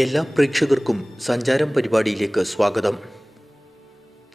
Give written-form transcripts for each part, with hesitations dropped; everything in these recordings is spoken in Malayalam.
എല്ലാ പ്രേക്ഷകർക്കും സഞ്ചാരം പരിപാടിയിലേക്ക് സ്വാഗതം.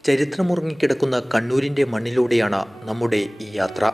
ചരിത്രമുറങ്ങിക്കിടക്കുന്ന കണ്ണൂരിൻ്റെ മണ്ണിലൂടെയാണ് നമ്മുടെ ഈ യാത്ര.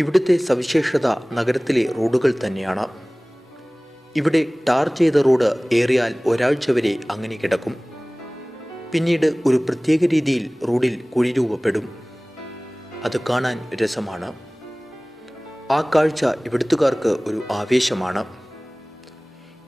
ഇവിടുത്തെ സവിശേഷത നഗരത്തിലെ റോഡുകൾ തന്നെയാണ്. ഇവിടെ ടാർ ചെയ്ത റോഡ് ഏറിയാൽ ഒരാഴ്ച വരെ അങ്ങനെ കിടക്കും. പിന്നീട് ഒരു പ്രത്യേക രീതിയിൽ റോഡിൽ കുഴി രൂപപ്പെടും. അത് കാണാൻ രസമാണ്. ആ കാഴ്ച ഇവിടുത്തുകാർക്ക് ഒരു ആവേശമാണ്.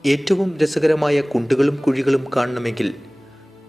ഏറ്റവും രസകരമായ കുണ്ടുകളും കുഴികളും കാണണമെങ്കിൽ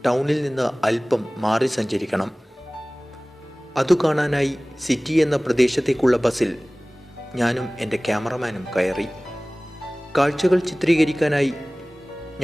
ടൗണിൽ നിന്ന് അല്പം മാറി സഞ്ചരിക്കണം. അതു കാണാനായി സിറ്റി എന്ന പ്രദേശത്തേക്കുള്ള ബസ്സിൽ ഞാനും എൻ്റെ ക്യാമറമാനും കയറി. കാഴ്ചകൾ ചിത്രീകരിക്കാനായി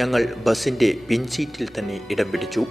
ഞങ്ങൾ ബസ്സിൻ്റെ പിൻസീറ്റിൽ തന്നെ ഇടം പിടിച്ചു.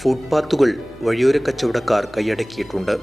ഫുട്പാത്തുകൾ വഴിയോര കച്ചവടക്കാർ കൈയടക്കിയിട്ടുണ്ട്.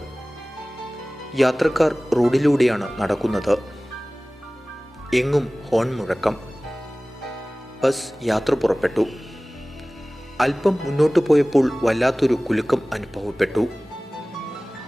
യാത്രക്കാർ റോഡിലൂടെയാണ് നടക്കുന്നത്. എങ്ങും ഹോൺ മുഴക്കം. ബസ് യാത്ര പുറപ്പെട്ടു. അല്പം മുന്നോട്ട് പോയപ്പോൾ വല്ലാത്തൊരു കുലുക്കം അനുഭവപ്പെട്ടു.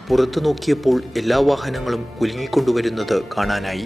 പുറത്തു നോക്കിയപ്പോൾ എല്ലാ വാഹനങ്ങളും കുലുങ്ങിക്കൊണ്ടുവരുന്നത് കാണാനായി.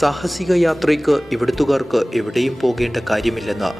സാഹസിക യാത്രയ്ക്ക് ഇവിടുത്തുകാർക്ക് എവിടെയും പോകേണ്ട കാര്യമില്ലെന്ന്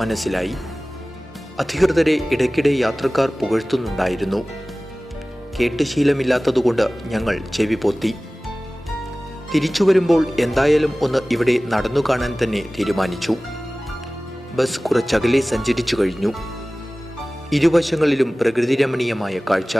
മനസ്സിലായി. അധികൃതരെ ഇടയ്ക്കിടെ യാത്രക്കാർ പുകഴ്ത്തുന്നുണ്ടായിരുന്നു. കേട്ട് ശീലമില്ലാത്തതുകൊണ്ട് ഞങ്ങൾ ചെവി പൊത്തി. തിരിച്ചു വരുമ്പോൾ എന്തായാലും ഒന്ന് ഇവിടെ നടന്നു കാണാൻ തന്നെ തീരുമാനിച്ചു. ബസ് കുറച്ചകലെ സഞ്ചരിച്ചു കഴിഞ്ഞു. ഇരുവശങ്ങളിലും പ്രകൃതിരമണീയമായ കാഴ്ച.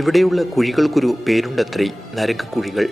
ഇവിടെയുള്ള കുഴികൾക്കൊരു പേരുണ്ടത്രേ, നരകക്കുഴികൾ.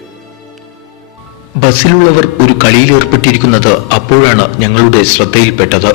ബസ്സിലുള്ളവർ ഒരു കളിയിലേർപ്പെട്ടിരിക്കുന്നത് അപ്പോഴാണ് ഞങ്ങളുടെ ശ്രദ്ധയിൽപ്പെട്ടത്.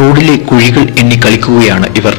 റോഡിലെ കുഴികൾ എണ്ണി കളിക്കുകയാണ് ഇവർ.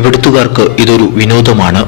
ഇവിടുത്തുകാർക്ക് ഇതൊരു വിനോദമാണ്.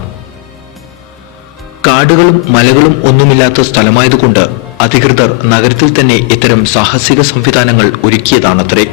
കാടുകളും മലകളും ഒന്നുമില്ലാത്ത സ്ഥലമായതുകൊണ്ട് അധികൃതർ നഗരത്തിൽ തന്നെ ഇത്തരം സാഹസിക സംവിധാനങ്ങൾ ഒരുക്കിയതാണത്രേ.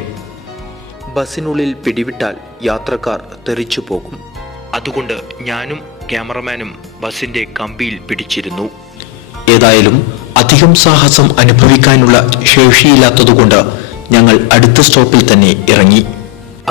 ബസ്സിനുള്ളിൽ പിടിവിട്ടാൽ യാത്രക്കാർ തെറിച്ചു പോകും. അതുകൊണ്ട് ഞാനും ക്യാമറമാനും ബസ്സിന്റെ കമ്പിയിൽ പിടിച്ചിരുന്നു. ഏതായാലും അധികം സാഹസം അനുഭവിക്കാനുള്ള ശേഷിയില്ലാത്തതുകൊണ്ട് ഞങ്ങൾ അടുത്ത സ്റ്റോപ്പിൽ തന്നെ ഇറങ്ങി.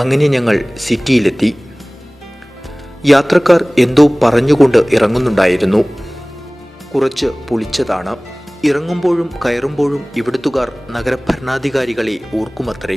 അങ്ങനെ ഞങ്ങൾ സിറ്റിയിലെത്തി. യാത്രക്കാർ എന്തോ പറഞ്ഞുകൊണ്ട് ഇറങ്ങുന്നുണ്ടായിരുന്നു. കുറച്ച് പുളിച്ചതാണ്. ഇറങ്ങുമ്പോഴും കയറുമ്പോഴും ഇവിടുത്തുകാർ നഗരഭരണാധികാരികളെ ഓർക്കുമത്രേ.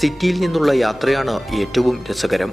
സിറ്റിയിൽ നിന്നുള്ള യാത്രയാണ് ഏറ്റവും രസകരം.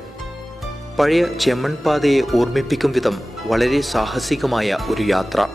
പഴയ ചെമ്മൺപാതയെ ഓർമ്മിപ്പിക്കും വിധം വളരെ സാഹസികമായ ഒരു യാത്ര.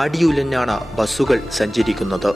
ആടിയുലഞ്ഞാണ് ബസ്സുകൾ സഞ്ചരിക്കുന്നത്.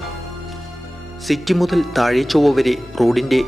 സിറ്റി മുതൽ താഴെ ചൊവ്വ വരെ റോഡിൻ്റെ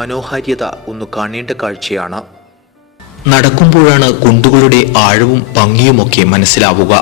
മനോഹാരിത ഒന്ന് കാണേണ്ട കാഴ്ചയാണ്. നടക്കുമ്പോഴാണ് കുണ്ടുകളുടെ ആഴവും ഭംഗിയുമൊക്കെ മനസ്സിലാവുക.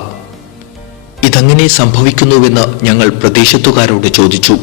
ഇതെങ്ങനെ സംഭവിക്കുന്നുവെന്ന് ഞങ്ങൾ പ്രദേശത്തുകാരോട് ചോദിച്ചു.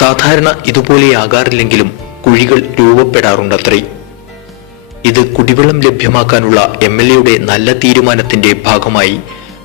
സാധാരണ ഇതുപോലെയാകാറില്ലെങ്കിലും കുഴികൾ രൂപപ്പെടാറുണ്ടത്രേ. ഇത് കുടിവെള്ളം ലഭ്യമാക്കാനുള്ള MLAയുടെ നല്ല തീരുമാനത്തിന്റെ ഭാഗമായി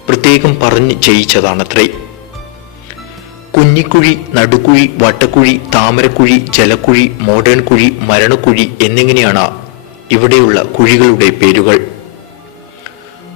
പ്രത്യേകം പറഞ്ഞ് ചെയ്യിച്ചതാണത്രേ. കുഞ്ഞിക്കുഴി, നടുക്കുഴി, വട്ടക്കുഴി, താമരക്കുഴി, ജലക്കുഴി, മോഡേൺ കുഴി, മരണക്കുഴി എന്നിങ്ങനെയാണ് ഇവിടെയുള്ള കുഴികളുടെ പേരുകൾ.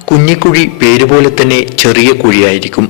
കുഞ്ഞിക്കുഴി പേരുപോലെ തന്നെ ചെറിയ കുഴിയായിരിക്കും.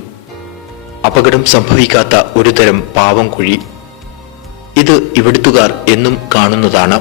അപകടം സംഭവിക്കാത്ത ഒരു തരം പാവം കുഴി. ഇത് ഇവിടുത്തുകാർ എന്നും കാണുന്നതാണ്.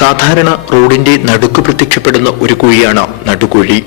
സാധാരണ റോഡിന്റെ നടുക്ക് പ്രത്യക്ഷപ്പെടുന്ന ഒരു കുഴിയാണ് നടുക്കുഴി.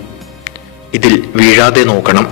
ഇതിൽ വീഴാതെ നോക്കണം.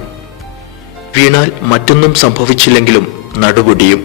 വീണാൽ മറ്റൊന്നും സംഭവിച്ചില്ലെങ്കിലും നടുപൊടിയും.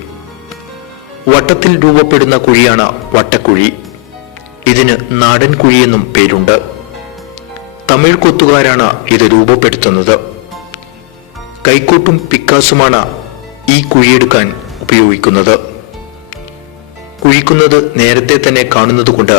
വട്ടത്തിൽ രൂപപ്പെടുന്ന കുഴിയാണ് വട്ടക്കുഴി. ഇതിന് നാടൻ കുഴിയെന്നും പേരുണ്ട്. തമിഴ് കൊത്തുകാരാണ് ഇത് രൂപപ്പെടുത്തുന്നത്. കൈക്കോട്ടും പിക്കാസുമാണ് ഈ കുഴിയെടുക്കാൻ ഉപയോഗിക്കുന്നത്. കുഴിക്കുന്നത് നേരത്തെ തന്നെ കാണുന്നതുകൊണ്ട്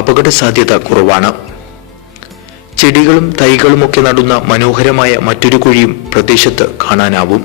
അപകട സാധ്യത കുറവാണ്. ചെടികളും തൈകളുമൊക്കെ നടുന്ന മനോഹരമായ മറ്റൊരു കുഴിയും പ്രദേശത്ത് കാണാനാവും.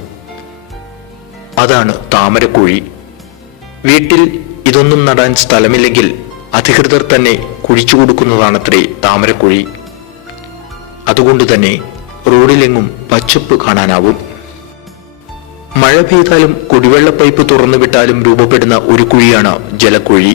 അതാണ് താമരക്കുഴി. വീട്ടിൽ ഇതൊന്നും നടാൻ സ്ഥലമില്ലെങ്കിൽ അധികൃതർ തന്നെ കുഴിച്ചു കൊടുക്കുന്നതാണത്രേ താമരക്കുഴി. അതുകൊണ്ട് തന്നെ റോഡിലെങ്ങും പച്ചപ്പ് കാണാനാവും. മഴ പെയ്താലും കുടിവെള്ള പൈപ്പ് തുറന്നു വിട്ടാലും രൂപപ്പെടുന്ന ഒരു കുഴിയാണ് ജലക്കുഴി.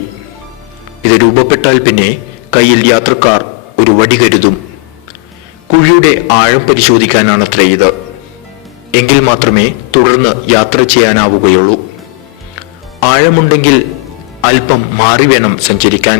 ഇത് രൂപപ്പെട്ടാൽ പിന്നെ കയ്യിൽ യാത്രക്കാർ ഒരു വടി കരുതും. കുഴിയുടെ ആഴം പരിശോധിക്കാനാണത്രേ ഇത്. എങ്കിൽ മാത്രമേ തുടർന്ന് യാത്ര ചെയ്യാനാവുകയുള്ളൂ. ആഴമുണ്ടെങ്കിൽ അല്പം മാറി വേണം സഞ്ചരിക്കാൻ.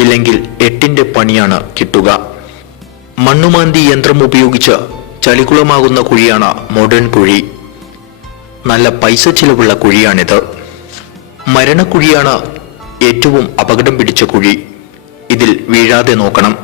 ഇല്ലെങ്കിൽ 8ന്റെ പണിയാണ് കിട്ടുക. മണ്ണുമാന്തി യന്ത്രം ഉപയോഗിച്ച് ചളിക്കുളമാകുന്ന കുഴിയാണ് മോഡേൺ കുഴി. നല്ല പൈസ ചിലവുള്ള കുഴിയാണിത്. മരണക്കുഴിയാണ് ഏറ്റവും അപകടം പിടിച്ച കുഴി. ഇതിൽ വീഴാതെ നോക്കണം.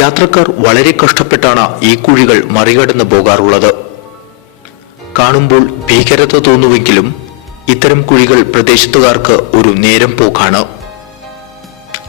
യാത്രക്കാർ വളരെ കഷ്ടപ്പെട്ടാണ് ഈ കുഴികൾ മറികടന്നു പോകാറുള്ളത്. കാണുമ്പോൾ ഭീകരത തോന്നുമെങ്കിലും ഇത്തരം കുഴികൾ പ്രദേശത്തുകാർക്ക് ഒരു നേരം പോക്കാണ്.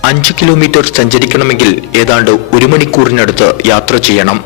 5 കിലോമീറ്റർ സഞ്ചരിക്കണമെങ്കിൽ ഏതാണ്ട് 1 മണിക്കൂറിനടുത്ത് യാത്ര ചെയ്യണം.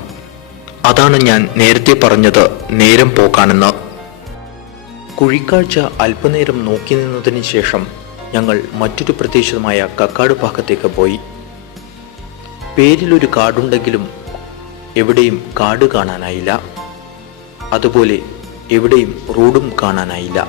അതാണ് ഞാൻ നേരത്തെ പറഞ്ഞത് നേരം പോക്കാണെന്ന്. കുഴിക്കാഴ്ച അല്പനേരം നോക്കി നിന്നതിന് ശേഷം ഞങ്ങൾ മറ്റൊരു പ്രദേശമായ കക്കാട് ഭാഗത്തേക്ക് പോയി. പേരിലൊരു കാടുണ്ടെങ്കിലും എവിടെയും കാട് കാണാനായില്ല. അതുപോലെ എവിടെയും റോഡും കാണാനായില്ല.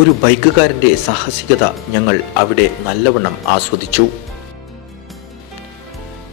ഒരു ബൈക്കുകാരന്റെ സാഹസികത ഞങ്ങൾ അവിടെ നല്ലവണ്ണം ആസ്വദിച്ചു.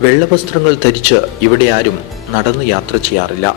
വെള്ളവസ്ത്രങ്ങൾ ധരിച്ച് ഇവിടെ ആരും നടന്ന് യാത്ര ചെയ്യാറില്ല.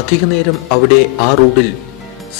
അധിക നേരം അവിടെ ആ റോഡിൽ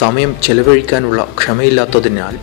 സമയം ചെലവഴിക്കാനുള്ള ക്ഷമയില്ലാത്തതിനാൽ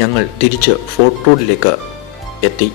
ഞങ്ങൾ തിരിച്ച് ഫോർട്ട് റോഡിലേക്ക് എത്തി.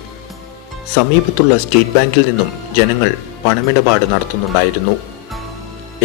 സമീപത്തുള്ള സ്റ്റേറ്റ് ബാങ്കിൽ നിന്നും ജനങ്ങൾ പണമിടപാട് നടത്തുന്നുണ്ടായിരുന്നു.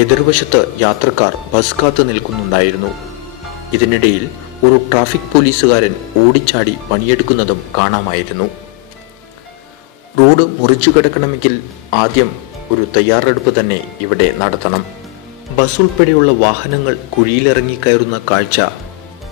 എതിർവശത്ത് യാത്രക്കാർ ബസ് കാത്തു നിൽക്കുന്നുണ്ടായിരുന്നു. ഇതിനിടയിൽ ഒരു ട്രാഫിക് പോലീസുകാരൻ ഓടിച്ചാടി പണിയെടുക്കുന്നതും കാണാമായിരുന്നു. റോഡ് മുറിച്ചു കിടക്കണമെങ്കിൽ ആദ്യം ഒരു തയ്യാറെടുപ്പ് തന്നെ ഇവിടെ നടത്തണം. ബസ് ഉൾപ്പെടെയുള്ള വാഹനങ്ങൾ കുഴിയിലിറങ്ങി കയറുന്ന കാഴ്ച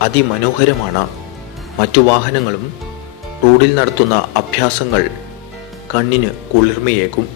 അതിമനോഹരമാണ്. മറ്റു വാഹനങ്ങളും റോഡിൽ നടത്തുന്ന അഭ്യാസങ്ങൾ കണ്ണിന് കുളിർമയേകും.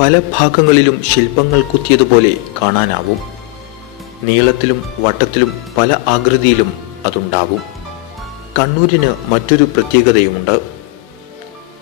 പല ഭാഗങ്ങളിലും ശില്പങ്ങൾ കുത്തിയതുപോലെ കാണാനാവും. നീളത്തിലും വട്ടത്തിലും പല ആകൃതിയിലും അതുണ്ടാവും. കണ്ണൂരിന് മറ്റൊരു പ്രത്യേകതയുമുണ്ട്.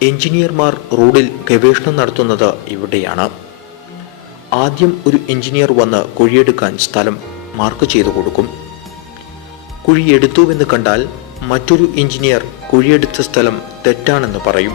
എഞ്ചിനീയർമാർ റോഡിൽ ഗവേഷണം നടത്തുന്നത് ഇവിടെയാണ്. ആദ്യം ഒരു എഞ്ചിനീയർ വന്ന് കുഴിയെടുക്കാൻ സ്ഥലം മാർക്ക് ചെയ്തു കൊടുക്കും. കുഴിയെടുത്തുവെന്ന് കണ്ടാൽ മറ്റൊരു എഞ്ചിനീയർ കുഴിയെടുത്ത സ്ഥലം തെറ്റാണെന്ന് പറയും.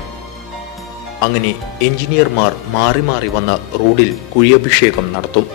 അങ്ങനെ എഞ്ചിനീയർമാർ മാറി മാറി വന്ന് റോഡിൽ കുഴിയഭിഷേകം നടത്തും.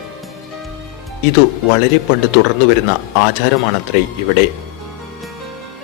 ഇത് വളരെ പണ്ട് തുടർന്നു വരുന്ന ആചാരമാണത്രേ ഇവിടെ.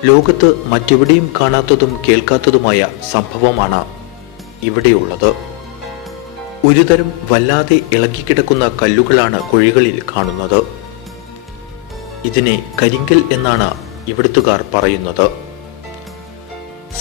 ലോകത്ത് മറ്റെവിടെയും കാണാത്തതും കേൾക്കാത്തതുമായ സംഭവമാണ് ഇവിടെയുള്ളത്. ഒരുതരം വല്ലാതെ ഇളകിക്കിടക്കുന്ന കല്ലുകളാണ് കുഴികളിൽ കാണുന്നത്. ഇതിനെ കരിങ്കൽ എന്നാണ് ഇവിടുത്തുകാർ പറയുന്നത്.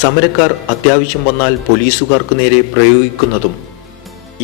സമരക്കാർ അത്യാവശ്യം വന്നാൽ പോലീസുകാർക്ക് നേരെ പ്രയോഗിക്കുന്നതും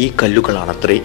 ഈ കല്ലുകളാണത്രേ.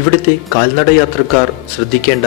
ഇവിടുത്തെ കാൽനട യാത്രക്കാർ ശ്രദ്ധിക്കേണ്ട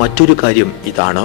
മറ്റൊരു കാര്യം ഇതാണ്.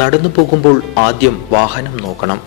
നടന്നു പോകുമ്പോൾ ആദ്യം വാഹനം നോക്കണം,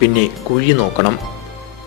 പിന്നെ കുഴി നോക്കണം,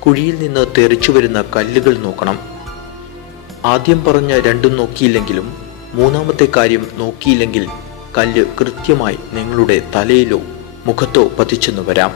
കുഴിയിൽ നിന്ന് തെറിച്ചു വരുന്ന കല്ലുകൾ നോക്കണം. ആദ്യം പറഞ്ഞ രണ്ടും നോക്കിയില്ലെങ്കിലും മൂന്നാമത്തെ കാര്യം നോക്കിയില്ലെങ്കിൽ കല്ല് കൃത്യമായി നിങ്ങളുടെ തലയിലോ മുഖത്തോ പതിച്ചെന്നു വരാം.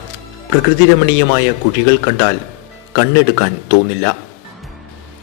പ്രകൃതിരമണീയമായ കുഴികൾ കണ്ടാൽ കണ്ണെടുക്കാൻ തോന്നില്ല.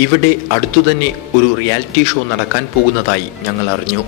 ഇവിടെ അടുത്തുതന്നെ ഒരു റിയാലിറ്റി ഷോ നടക്കാൻ പോകുന്നതായി ഞങ്ങൾ അറിഞ്ഞു.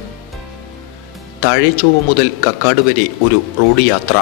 താഴേച്ചൊവ്വ മുതൽ കക്കാട് വരെ ഒരു റോഡ് യാത്ര.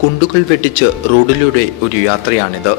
കുണ്ടുകൾ വെട്ടിച്ച് റോഡിലൂടെ ഒരു യാത്രയാണിത്.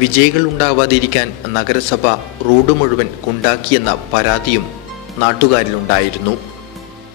വിജയികൾ ഉണ്ടാവാതിരിക്കാൻ നഗരസഭ റോഡ് മുഴുവൻ കുണ്ടാക്കിയെന്ന പരാതിയും നാട്ടുകാരിലുണ്ടായിരുന്നു.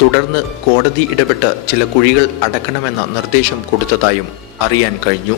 തുടർന്ന് കോടതി ഇടപെട്ട് ചില കുഴികൾ അടക്കണമെന്ന നിർദ്ദേശം കൊടുത്തതായും അറിയാൻ കഴിഞ്ഞു.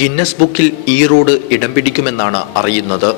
ഗിന്നസ് ബുക്കിൽ ഈ റോഡ് ഇടം പിടിക്കുമെന്നാണ് അറിയുന്നത്.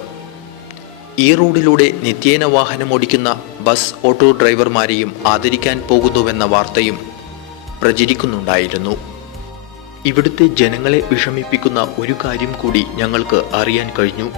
ഈ റോഡിലൂടെ നിത്യേന വാഹനമോടിക്കുന്ന ബസ് ഓട്ടോ ഡ്രൈവർമാരെയും ആദരിക്കാൻ പോകുന്നുവെന്ന വാർത്തയും പ്രചരിക്കുന്നുണ്ടായിരുന്നു. ഇവിടുത്തെ ജനങ്ങളെ വിഷമിപ്പിക്കുന്ന ഒരു കാര്യം കൂടി ഞങ്ങൾക്ക് അറിയാൻ കഴിഞ്ഞു.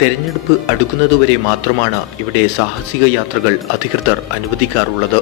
തെരഞ്ഞെടുപ്പ് അടുക്കുന്നതുവരെ മാത്രമാണ് ഇവിടെ സാഹസിക യാത്രകൾ അധികൃതർ അനുവദിക്കാറുള്ളത്.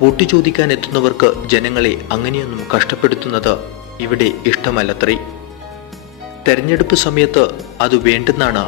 വോട്ട് ചോദിക്കാൻ എത്തുന്നവർക്ക് ജനങ്ങളെ അങ്ങനെയൊന്നും കഷ്ടപ്പെടുത്തുന്നത് ഇവിടെ ഇഷ്ടമല്ലത്രേ. തെരഞ്ഞെടുപ്പ് സമയത്ത് അത് വേണ്ടെന്നാണ്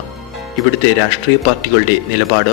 ഇവിടുത്തെ രാഷ്ട്രീയ പാർട്ടികളുടെ നിലപാട്.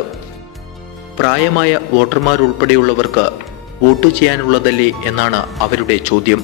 പ്രായമായ വോട്ടർമാരുൾപ്പെടെയുള്ളവർക്ക് വോട്ട് ചെയ്യാനുള്ളതല്ലേ എന്നാണ് അവരുടെ ചോദ്യം.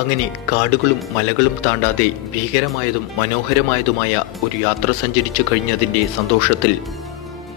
അങ്ങനെ കാടുകളും മലകളും താണ്ടാതെ ഭീകരമായതും മനോഹരമായതുമായ ഒരു യാത്ര സഞ്ചരിച്ചു കഴിഞ്ഞതിൻ്റെ സന്തോഷത്തിൽ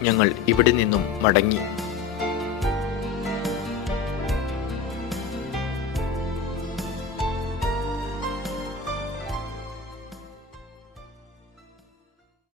ഞങ്ങൾ ഇവിടെ നിന്നും മടങ്ങി.